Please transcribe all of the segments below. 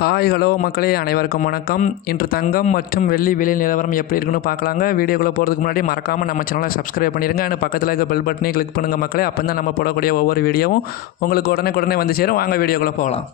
Hi hello மக்களே, அனைவருக்கும் வணக்கம். இன்று தங்கம் மற்றும் வெள்ளி விலை நிலவரம் எப்படி இருக்குன்னு பார்க்கலாங்க. வீடியோக்குள்ளே போகிறதுக்கு முன்னாடி மறக்காமல் நம்ம சேனலை சப்ஸ்கிரைப் பண்ணிடுங்க. அண்ட் பக்கத்தில் இருக்க பெல் பட்டனையும் கிளிக் பண்ணுங்கள் மக்களே. அப்போ தான் நம்ம போடக்கூடிய ஒவ்வொரு வீடியோவும் உங்களுக்கு உடனே வந்து சேரும். வாங்க வீடியோக்குள்ளே போகலாம்.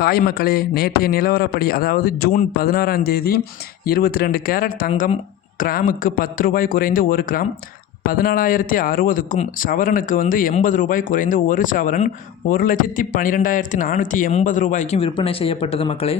ஹாய் மக்களே, நேற்றைய நிலவரப்படி அதாவது ஜூன் 16ஆம் தேதி 22 கேரட் தங்கம் கிராமுக்கு 10 ரூபாய் குறைந்து 1 கிராம் 14,060க்கும் சவரனுக்கு 80 ரூபாய் குறைந்து 1 சவரன் 1,12,480 ரூபாய்க்கும் விற்பனை செய்யப்பட்டது மக்களே.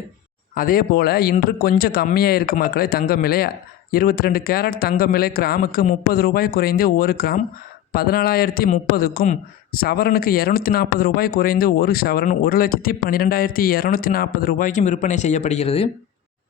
அதே போல் இன்று கொஞ்சம் கம்மியாக இருக்குது மக்களே. தங்கம் விலை 22 கேரட் தங்கம் விலை கிராமுக்கு 30 ரூபாய் குறைந்து 1 கிராம் 14,030க்கும் சவரனுக்கு 240 ரூபாய் குறைந்து 1 சவரன் 1,12,240 ரூபாய்க்கும் விற்பனை செய்யப்படுகிறது.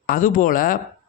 அதுபோல்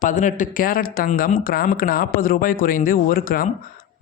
18 கேரட் தங்கம் கிராமுக்கு 40 ரூபாய் குறைந்து 1 கிராம்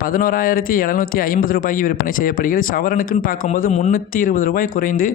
11,750 ரூபாய்க்கு விற்பனை செய்யப்படுகிறது. சவரனுக்குன்னு பார்க்கும்போது 320 ரூபாய் குறைந்து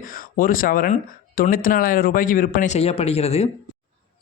1 சவரன் 94,000 ரூபாய்க்கு விற்பனை செய்யப்படுகிறது.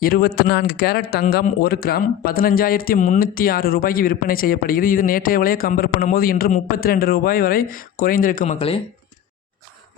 24 கேரட் தங்கம் 1 கிராம் 15,306 ரூபாய்க்கு விற்பனை செய்யப்படுகிறது. இது நேற்றைய விலையை கம்பேர் பண்ணும்போது இன்று 32 ரூபாய் வரை குறைந்திருக்கு மக்களே.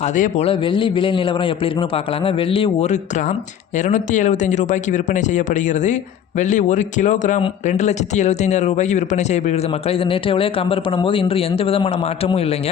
அதே போல் வெள்ளி விலை நிலவரம் எப்படி இருக்குன்னு பார்க்கலாங்க. வெள்ளி 1 கிராம் 275 ரூபாய்க்கு விற்பனை செய்யப்படுகிறது. வெள்ளி 1 கிலோகிராம் 2,75,000 ரூபாய்க்கு விற்பனை செய்யப்படுகிறது மக்கள். இது நேற்றைய விலையை கம்பேர் பண்ணும்போது இன்று எந்த விதமான மாற்றமும் இல்லைங்க.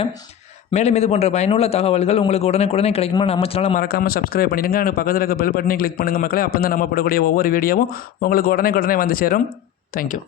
மேலும் இது போன்ற பயனுள்ள தகவல்கள் உங்களுக்கு உடனே கிடைக்குமா நம்ம சேனலை மறக்காமல் சப்ஸ்கிரைப் பண்ணிடுங்க. அந்த பக்கத்தில் இருக்க பெல் பட்டனை கிளிக் பண்ணுங்கள் மக்களே. அப்போ தான் நம்ம போடக்கூடிய ஒவ்வொரு வீடியோவும் உங்களுக்கு உடனே வந்து சேரும். தேங்க்யூ.